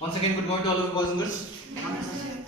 Once again, good morning to all of you boys and girls.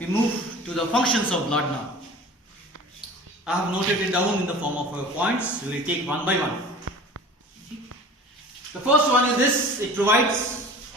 We move to the functions of blood now. I have noted it down in the form of points. We will take one by one. The first one is this: it provides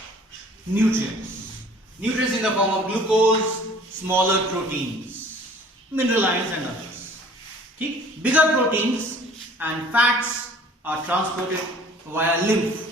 nutrients. Nutrients in the form of glucose, smaller proteins, mineral ions and others. Bigger proteins and fats are transported via lymph.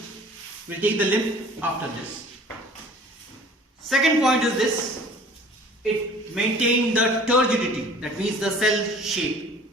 We'll take the lymph after this. Second point is this: it maintains the turgidity, that means the cell shape.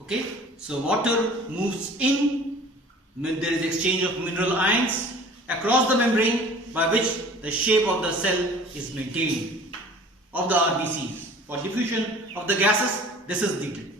Okay, so water moves in, there is exchange of mineral ions across the membrane by which the shape of the cell is maintained of the RBCs. For diffusion of the gases, this is needed.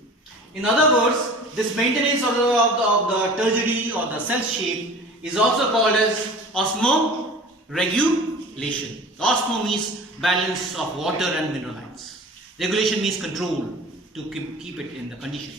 In other words, this maintenance of the turgidity or the cell shape is also called as osmoregulation. Osmo means balance of water and mineral ions. Regulation means control, to keep it in the condition.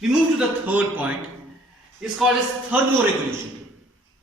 We move to the third point. It's called as thermoregulation.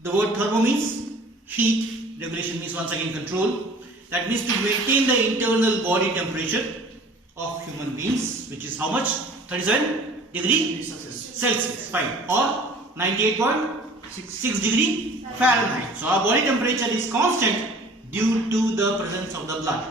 The word thermo means heat. Regulation means once again control. That means to maintain the internal body temperature of human beings, which is how much? 37 degrees Celsius, fine, or 98.6 degree Fahrenheit. So our body temperature is constant due to the presence of the blood.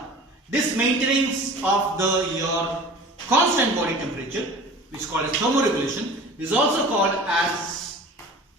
This maintenance of your constant body temperature, which is called as thermoregulation, is also called as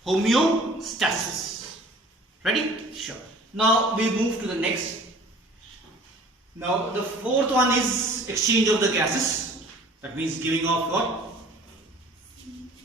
homeostasis. Ready? Sure. Now we move to the next. Now the fourth one is exchange of the gases. That means giving off what?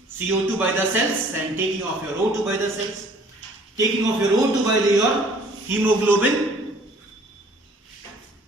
CO2 by the cells and taking off your O2 by the cells. Taking off your O2 by your hemoglobin.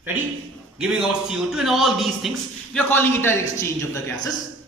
Ready? Giving out CO2 and all these things. We are calling it as exchange of the gases.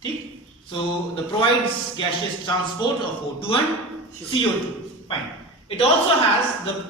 Okay? So the provides gaseous transport of O2 and CO2. Fine. It also has the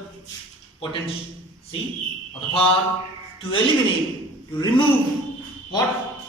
potency or the power to eliminate, to remove what?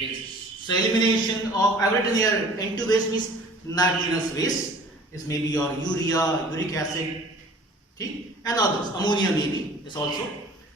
Waste. So elimination of, I've written here N2 waste means nitrogenous waste. This may be your urea, uric acid, okay, and others. Ammonia maybe is also.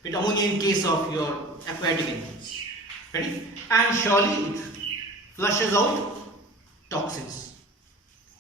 But ammonia in case of your aquatic animals. Ready? And surely it flushes out toxins.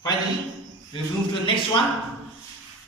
Finally, we move to the next one.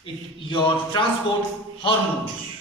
Your transport hormones.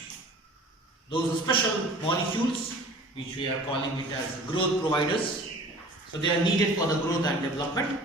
Those are special molecules which we are calling it as growth providers. So they are needed for the growth and development.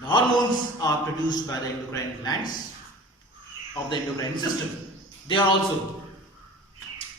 The hormones are produced by the endocrine glands of the endocrine system. They are also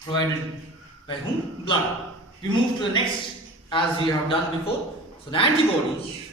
provided by whom? Blood. We move to the next as we have done before. So the antibodies,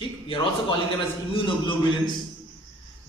we are also calling them as immunoglobulins.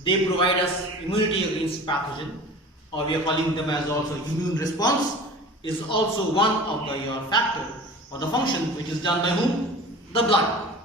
They provide us immunity against pathogen, or we are calling them as also immune response, is also one of your factor or the function which is done by whom? The blood.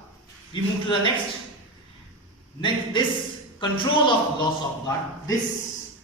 We move to the next. This control of loss of blood, this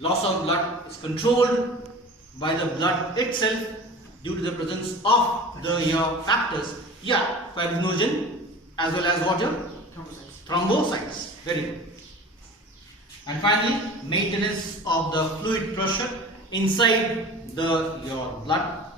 loss of blood is controlled by the blood itself due to the presence of your factors, fibrinogen as well as water, thrombocytes. Very good. And finally, maintenance of the fluid pressure inside your blood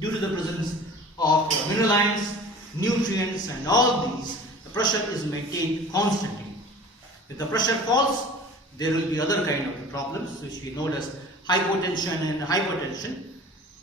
due to the presence of mineral ions, nutrients and all these. The pressure is maintained constantly. If the pressure falls, there will be other kind of problems which we know as hypotension and hypertension.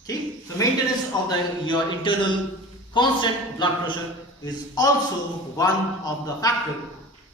Okay? So maintenance of your internal constant blood pressure is also one of the factors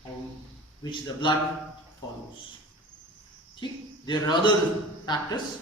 on which the blood follows. Okay? There are other factors.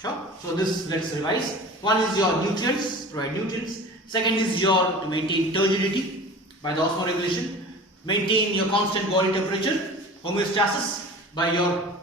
Sure. So this, let's revise. One is your nutrients, provide nutrients. Second is your to maintain turgidity by the osmoregulation. Maintain your constant body temperature, homeostasis by your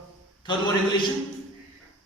thermoregulation.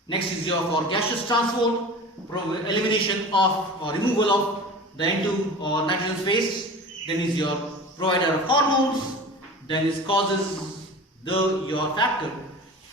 Next is your for gaseous transport, elimination of or removal of the N2 or nitrogenous waste. Then is your provider of hormones. Then it causes your factor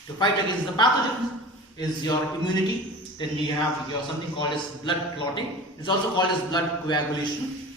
to fight against the pathogen is your immunity. Then you have your something called as blood clotting. It's also called as blood coagulation.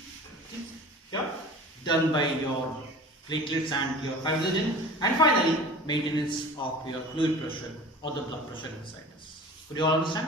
Done by your platelets and your fibrinogen, and finally maintenance of your fluid pressure or the blood pressure inside us. Could you all understand?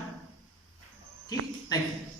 Okay, thank you.